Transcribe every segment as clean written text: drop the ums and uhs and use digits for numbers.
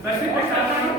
बस में पहचानना है,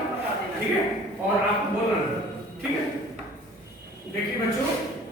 ठीक है, और आपको बोलना है, ठीक है। देखिए बच्चों,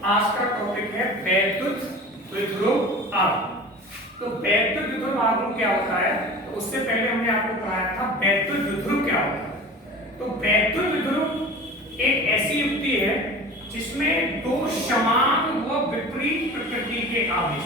आज का टॉपिक है वैद्युत द्विध्रुव आघूर्ण। तो वैद्युत द्विध्रुव आघूर्ण क्या होता है, तो उससे पहले हमने आपको पढ़ाया था वैद्युत द्विध्रुव क्या होता है। तो वैद्युत द्विध्रुव एक ऐसी युक्ति है जिसमें दो समान व विपरीत प्रकृति के आवेश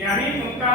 यानी उनका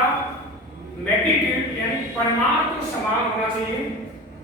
मैग्नीट्यूड यानी परिमाण तो समान होना चाहिए,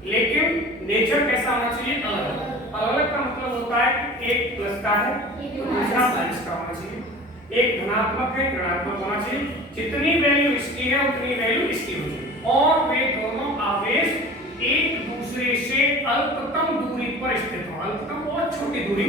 लेकिन नेचर कैसा होना चाहिए, अलग अलग। का मतलब होता है कि एक प्लस का है तो दूसरा माइनस का होना चाहिए, एक धनात्मक है ऋणात्मक होना चाहिए, जितनी वैल्यू इसकी है उतनी वैल्यू इसकी हो चाहिए, और वे दोनों आवेश एक दूसरे से अल्पतम दूरी पर स्थित हो, अल्पतम बहुत छोटी दूरी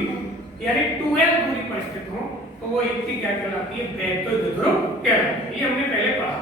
यानी 2l दूरी पर स्थित हो, तो वो युक्ति क्या कहलाती है, वैद्युत द्विध्रुव कहलाती है। ये हमने पहले पढ़ा।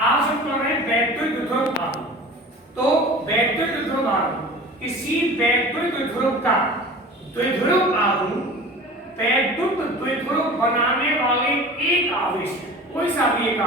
आज हम पढ़ रहे हैं वैद्युत द्विध्रुव आघूर्ण। तो वैद्युत द्विध्रुव आघूर्ण किसी वैद्युत द्विध्रुव का द्विध्रुव आघूर्ण वैद्युत द्विध्रुव बनाने वाले एक आवेश, कोई सा भी एक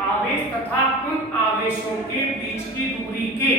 आवेश तथा उन आवेशों के बीच की दूरी के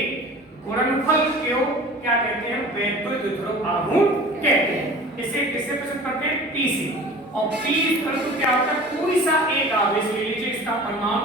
गुणनफल को क्या कहते हैं, वैद्युत द्विध्रुव आघूर्ण कहते हैं। इसे किससे प्रस्तुत करते हैं, P से। और P परंतु क्या होता है, कोई सा एक आवेश ले लीजिए, इसका परिमाण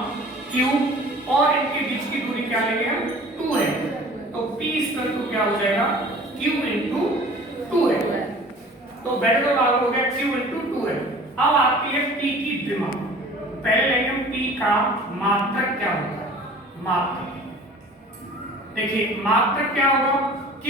Q और इनके बीच की दूरी क्या लेंगे हम, 2 है, तो P परंतु क्या हो जाएगा, Q into 2 है। तो वैद्युत आघूर्ण हो गया Q into 2 है। अब आती है P की विमा। पहले लेंगे हम P का मात्रक क्या होता है, मात्रक। देखिए मात्रक क्या होगा, Q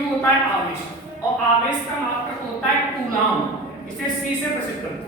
होता है आवेश, और आवेश का मात्रक होता है कूलाम। इसे C से प्रस्तुत करते हैं,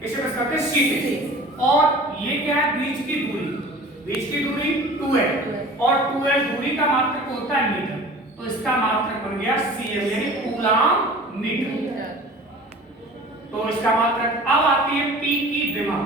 किसे प्रस्तुत करते हैं, C से। और ये क्या है, बीच की दूरी 2 है, और 2l दूरी का मात्रक होता है मीटर, तो इसका मात्रक बन गया Cm यानी कूलाम मीटर। तो इसका मात्रक। अब आती है P की विमा।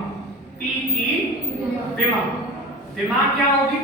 विमा क्या होगी,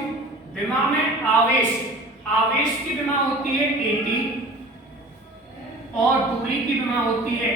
विमा में आवेश की विमा होती है 80 और दूरी की विमा होती है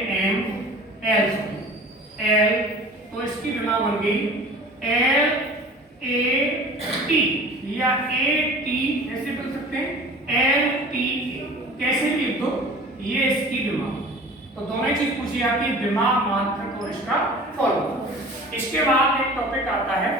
l, तो इसकी विमा बन गई LAT या AT, ऐसे बोल सकते हैं LTA, कैसे भी लिख दो, ये इसकी विमा। तो दोनों चीज पूछी जाती है, विमा, मात्रक और इसका फॉर्मूला। इसके बाद एक टॉपिक आता है,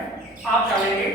आप जानेंगे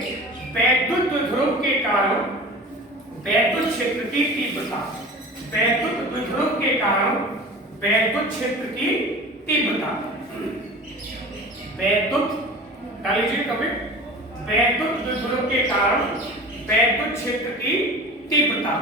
वैद्युत द्विध्रुव के कारण वैद्युत क्षेत्र की तीव्रता। वैद्युत द्विध्रुव के कारण वैद्युत क्षेत्र की तीव्रता। डाल लीजिए टॉपिक, वैद्युत द्विध्रुव के कारण वैद्युत क्षेत्र की तीव्रता।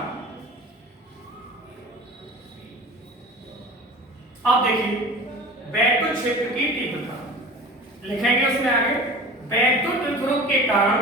अब देखिए वैद्युत क्षेत्र की तीव्रता लिखेंगे, उसमें आगे वैद्युत द्विध्रुव के कारण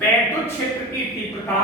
वैद्युत क्षेत्र की तीव्रता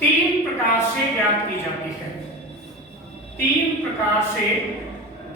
3 प्रकार से ज्ञात की जाती है। 3 प्रकार से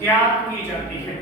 ज्ञात की जाती है।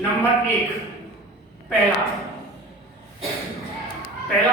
नंबर 1, पहला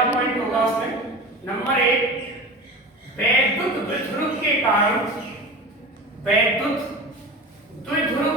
पॉइंट होगा उसमें, नंबर 1, वैद्युत द्विध्रुव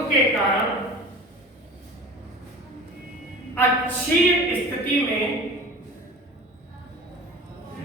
के कारण अच्छी स्थिति में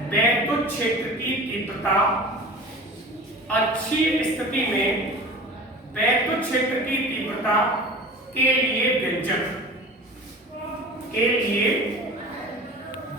वैद्युत क्षेत्र की तीव्रता, अच्छी स्थिति में वैद्युत क्षेत्र की तीव्रता के लिए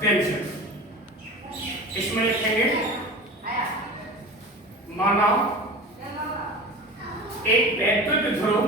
व्यंजक इसमें लिखेंगे, माना एक वैद्युत द्विध्रुव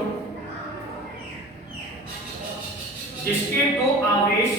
जिसके 2 आवेश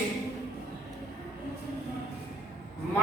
-Q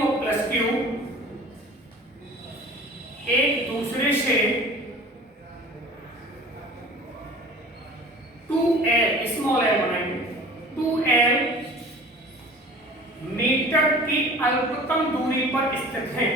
और +Q एक दूसरे से 2l स्मॉल l बनाएंगे, 2l मीटर की अल्पतम दूरी पर स्थित है,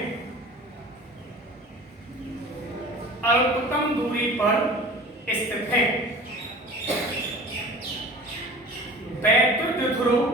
अल्पतम दूरी पर स्थित है। वैद्युत द्विध्रुव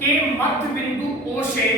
के मध्य बिंदु O से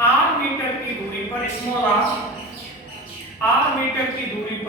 r मीटर की दूरी पर स्मॉल r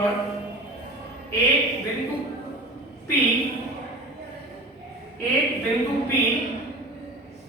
पर एक बिंदु P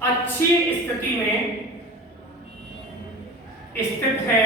अच्छी स्थिति में स्थित है,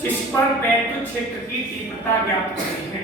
जिस पर वैद्युत क्षेत्र की तीव्रता ज्ञात करनी है,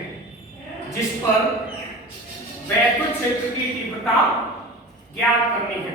जिस पर वैद्युत क्षेत्र की तीव्रता ज्ञात करनी है,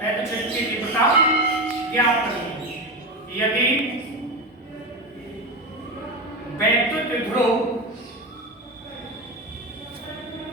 वैद्युत क्षेत्र की तीव्रता ज्ञात करनी है। यदि वैद्युत ध्रुव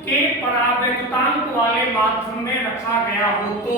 के परावैद्युतांक वाले माध्यम में रखा गया हो तो,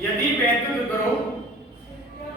यदि वैद्युत ध्रुव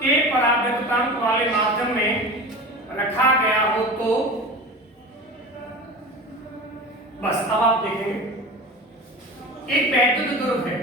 के परावैद्युतांक वाले माध्यम में रखा गया हो तो, बस अब आप देखेंगे एक वैद्युत ध्रुव है,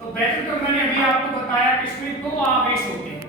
तो वैद्युत ध्रुव मैंने अभी आपको बताया कि इसमें दो आवेश होते हैं,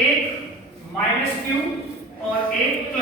एक -q और एक +q।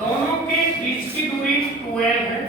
दोनों के बीच की दूरी 12 है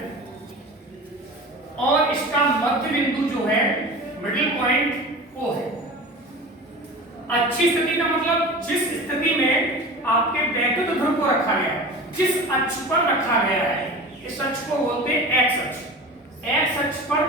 और इसका मध्य बिंदु जो है मिडिल पॉइंट वो है। अच्छी स्थिति का मतलब जिस स्थिति में आपके वैद्युत ध्रुव को रखा गया है, जिस अक्ष पर रखा गया है, इस अक्ष को बोलते हैं एक्स अक्ष। एक्स अक्ष पर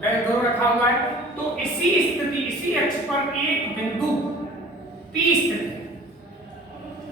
वैद्युत ध्रुव रखा हुआ है, तो इसी स्थिति, इसी अक्ष पर एक बिंदु P स्थित है,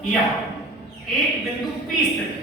या एक बिंदु P स्थित है,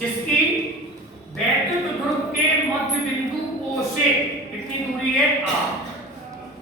जिसकी वैद्युत ध्रुव के मध्य बिंदु O से कितनी दूरी है r,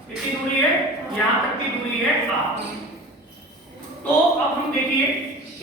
कितनी दूरी है, यहां तक की दूरी है r। तो अब हम देखिए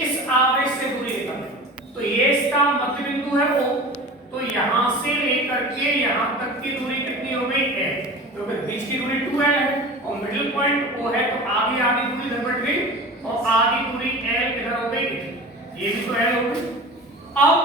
इस आवेश से दूरी निकालें, तो ये इसका मध्य बिंदु है O, तो यहां से लेकर के यहां तक की दूरी कितनी हो गई l, तो बीच की दूरी 2l है और मिडिल पॉइंट O है, तो आधी दूरी इधर बढ़ गई और आधी दूरी l इधर हो गई, ये भी तो l हो गई। अब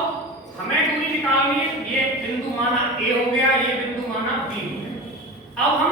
हमें दूरी निकालनी है, ये बिंदु माना A हो गया, ये बिंदु माना B हो गया। अब हम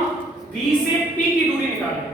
B से P की दूरी निकालें,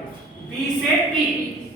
B से P,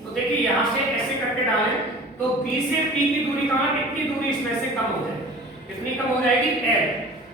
तो देखिए यहां से ऐसे करके डालें, तो B से P की दूरी कहां, कितनी दूरी इसमें से कम हो जाए, कितनी कम हो जाएगी L।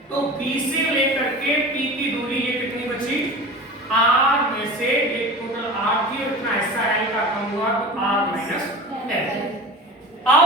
तो B से लेकर के P की दूरी ये कितनी बची, R में से ये टोटल R थी और इतना हिस्सा L का कम हुआ, तो R - L। अब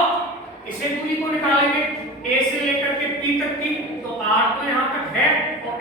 इसे दूरी को निकालेंगे A से लेकर के P तक की, तो R तो यहाँ तक है और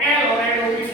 L होगी,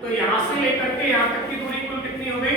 तो यहाँ से लेकर के यहाँ तक की दूरी कुल कितनी हो गई,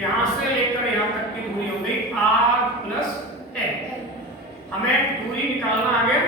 यहाँ से लेकर यहाँ तक की दूरी हो गई R + L। हमें दूरी निकालना आ गया।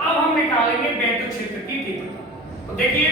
अब हम निकालेंगे वैद्युत क्षेत्र की तीव्रता, तो देखिए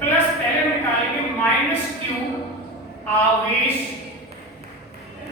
प्लस पहले हम निकालेंगे -q आवेश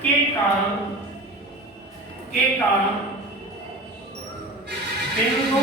के कारण बिंदु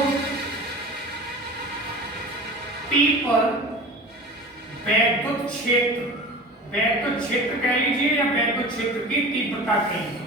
P पर वैद्युत क्षेत्र कह लीजिए या वैद्युत क्षेत्र की तीव्रता कह लीजिए।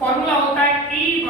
फॉर्मूला होता है E =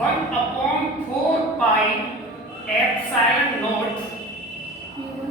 1/4 पाई एप्सिलॉन नॉट,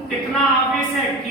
कितना आवेश है Q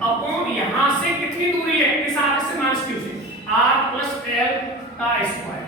अपॉन यहां से कितनी दूरी है, इस आवेश से माइनस Q से, R + L का स्क्वायर,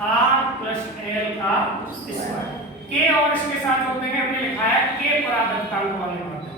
R + L का स्क्वायर। K और इसके साथ जोड़ देंगे, हमने लिखा है K परावैद्युतांक वाले माध्यम,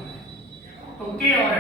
तो K और L।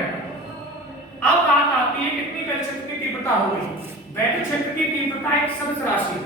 अब बात आती है कितनी वैद्युत क्षेत्र की तीव्रता हो गई। वैद्युत क्षेत्र की तीव्रता एक सदिश राशि है,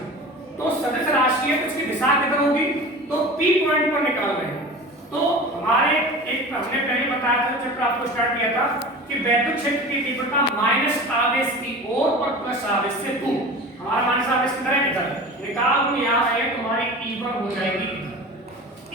तो सदिश राशि है तो इसकी दिशा किधर होगी, तो P पॉइंट पर निकाल रहे हैं। तो हमारे एक हमने पहले बताया था, चैप्टर आपको स्टार्ट किया था कि वैद्युत क्षेत्र की तीव्रता माइनस आवेश की ओर और प्लस आवेश से दूर, हमारा माइनस आवेश किधर है, इधर निकाल दूं, यहाँ है तुम्हारी E1 हो जाएगी इधर,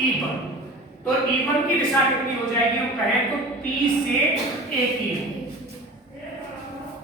E1। तो E1 की दिशा कितनी हो जाएगी, हम कहें तो P से A की,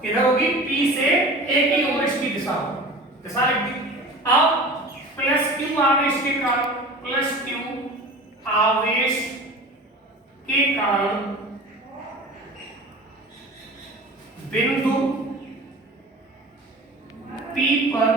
किधर होगी, P से A की ओर इसकी दिशा लिख दी। अब +q आवेश के कारण, +q आवेश के कारण बिंदु P पर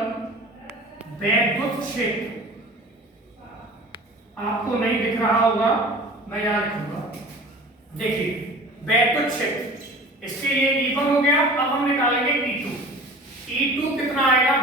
वैद्युत क्षेत्र, आपको नहीं दिख रहा होगा, मैं यहां लिखूंगा, देखिए वैद्युत क्षेत्र, इसके लिए E1 हो गया। अब हम निकालेंगे E2। E2 कितना आएगा,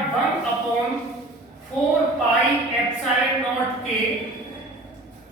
1/4 पाई एप्सिलॉन नॉट के,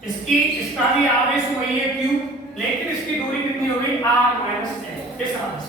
इसका भी आवेश वही है Q, लेकिन इसकी दूरी कितनी हो गई, R - L, इस आवेश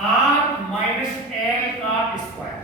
R माइनस एल का स्क्वायर।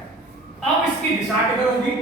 अब इसकी दिशा किधर होगी?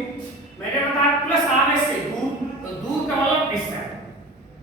मैंने बताया प्लस आवेश से दूर, तो दूर का मतलब इस साइड।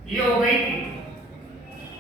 ये हो गई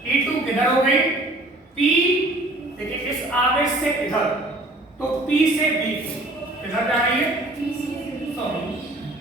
E2 किधर हो गई? P, देखिए इस आवेश से इधर, तो P से B किधर जा रही है? सॉरी,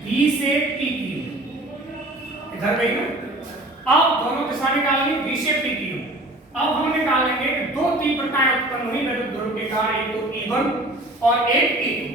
B से P की इधर गई ना। अब दोनों दिशा निकालनी, B से P की। अब हम निकालेंगे कि दो तीव्रताएं उत्पन्न हुई विद्युत ध्रुव के कारण, एक तो E1 और एक E2।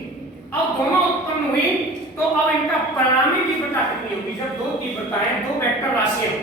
अब दोनों उत्पन्न हुई, तो अब इनका परिणामी तीव्रता कितनी होगी? जब दो तीव्रताएं, दो वेक्टर राशियां,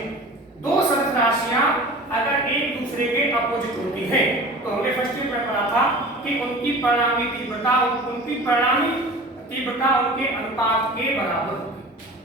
दो सदिश राशियां अगर एक दूसरे के अपोजिट होती है, तो हमने फर्स्ट ईयर में पढ़ा था कि उनकी परिणामी तीव्रता उनके अनुपात के बराबर होगी,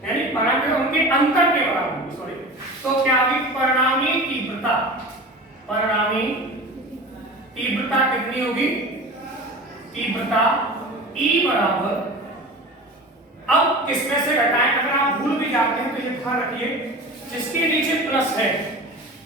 यानी परिणामी उनके अंतर के बराबर होगी। सॉरी, तो क्या होगी? परिणामी तीव्रता कितनी होगी? तीव्रता E बराबर, अब किसमें से घटाएं? अगर आप भूल भी जाते हैं तो ये ध्यान रखिए, जिसके नीचे प्लस है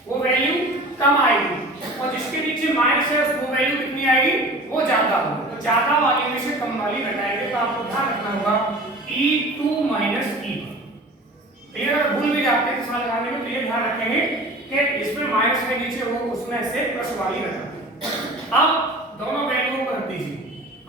वो वैल्यू कम आएगी, और जिसके नीचे माइनस है वो वैल्यू कितनी आएगी? वो ज्यादा होगी। तो ज्यादा वाली में से कम वाली घटाएंगे, तो आपको ध्यान रखना होगा E2 माइनस E1। अगर भूल भी जाते हैं सवाल लगाने में, तो ये ध्यान रखेंगे कि इसमें माइनस के नीचे वो उसमें से प्लस वाली घटाएंगे। अब दोनों वैल्यू को रख दीजिए।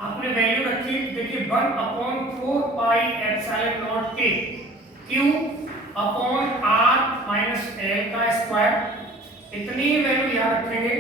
आपने वैल्यू रखी, देखिए 1/4 पाई एप्सिलॉन नॉट के Q upon are minus L का स्क्वायर, इतनी वैल्यू याद रखेंगे।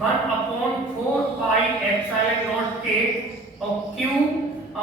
1/4 पाई एप्सिलॉन नॉट के और q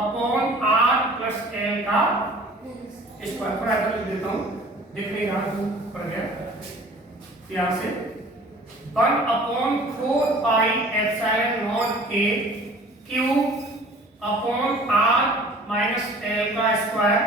upon are plus L का स्क्वायर। पर ऐसा लिख देता हूं, देख रहे यहां तो पड़ गया, यहां से 1/4 पाई एप्सिलॉन नॉट के Q upon are minus L का square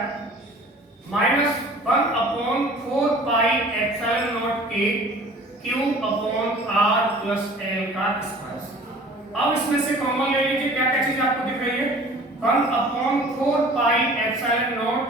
minus 1/4 pi epsilon not के Q upon are plus L का स्क्वायर। अब इसमें से कॉमन ले लीजिए, क्या क्या चीज आपको दिख रही है? 1/4 पाई एप्सिलॉन नॉट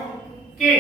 के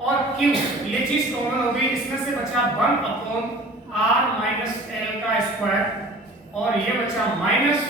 और क्यू, ये चीज कॉमन हो गई। इसमें से बचा 1/r माइनस एल का स्क्वायर, और ये बचा माइनस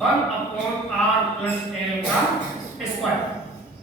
1/r प्लस एल का स्क्वायर।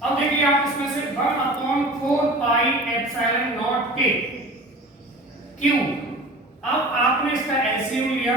अब देखिए आप इसमें से 1/4 पाई एप्सिलॉन नॉट के क्यू, अब आपने इसका एलसीएम लिया,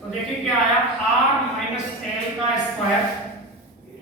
तो देखिए क्या आया? r माइनस एल का स्क्वायर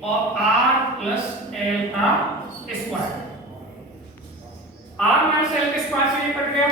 और r प्लस एल का स्क्वायर। r माइनस एल के स्क्वायर से ये कट गया,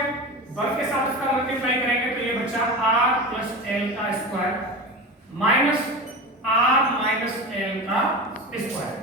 वर्ग के साथ इसका मल्टीप्लाई करेंगे तो ये बचा r प्लस एल का square minus r minus L का स्क्वायर।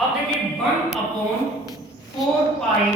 अब देखिए 1/4 पाई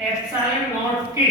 एप्सिलॉन नॉट के,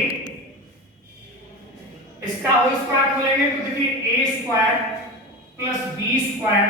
इसका होल स्क्वायर खोलेंगे तो देखिए a square plus b square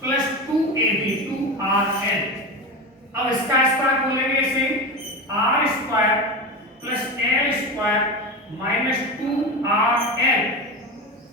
plus 2ab 2rl। अब इसका स्क्वायर खोलेंगे इसे r square plus l square minus 2rl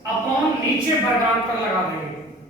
upon नीचे वर्गांतर लगा देंगे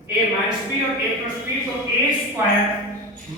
a माइनस b और a प्लस b, तो a square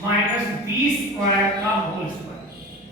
minus b square का होल स्क्वायर।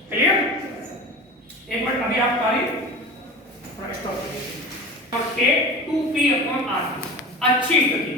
क्लियर? एक मिनट अभी आप तारीख स्टॉप करिए। और k 2p अपॉन r। अच्छी स्थिति,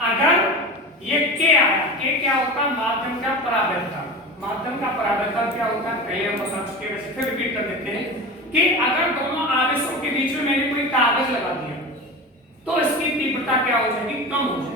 अगर ये k आया, k क्या होता है? माध्यम का परावर्तन। माध्यम का परावर्तन क्या होता है? पहले हम समझ के वैसे फिर रिपीट कर देते हैं कि अगर दोनों आवेशों के बीच में मैंने कोई कागज लगा दिया, तो इसकी तीव्रता क्या हो जाएगी? कम हो जाएगी।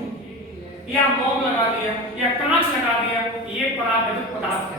या मोम लगा दिया या कांच लगा दिया, ये परावैद्युत पदार्थ है।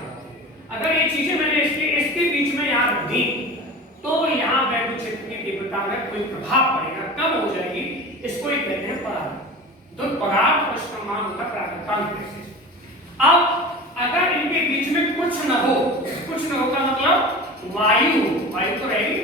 अगर ये चीजें मैंने इसके बीच में यहाँ रख दी, तो यहाँ वैद्युत क्षेत्र की तीव्रता में कोई प्रभाव पड़ेगा, कम हो जाएगी। इसको ही कहते हैं परावैद्युत पदार्थ, और इसका नाम होता है परावैद्युत। अब अगर इनके बीच में कुछ न हो का मतलब वायु तो रहेगी,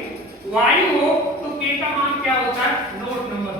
वायु हो तो k का मान क्या होता है? Note number.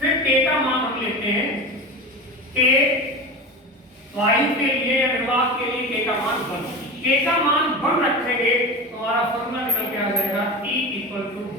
फिर k का मान हम लेते हैं, k वायु के लिए या निर्वात के लिए k का मान 1। k का मान 1 रखेंगे तो हमारा फॉर्मूला निकल के आ जाएगा E =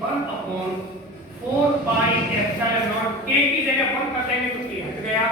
1/4 pi epsilon not. k की जगह 1 कर देंगे तो k हट गया,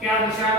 क्या बचा?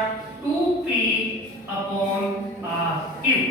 2p/r3।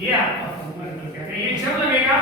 ये आपका फॉर्मूला निकल के आ गया। ये जब लगेगा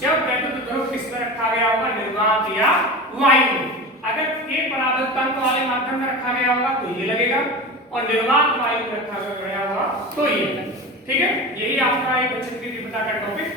जब वैद्युत ध्रुव किसमें रखा गया होगा? निर्वात या वायु में। अगर k परावर्तन वाले माध्यम माध्यम में रखा गया होगा तो ये लगेगा, और निर्वात वायु में रखा गया होगा तो ये लगेगा। ठीक है, यही आपका एक विद्युत की तीव्रता का टॉपिक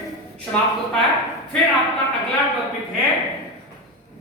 समाप्त होता है। फिर आपका अगला टॉपिक है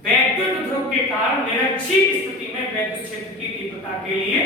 वैद्युत ध्रुव के कारण निरक्षीय स्थिति में वैद्युत क्षेत्र की तीव्रता के लिए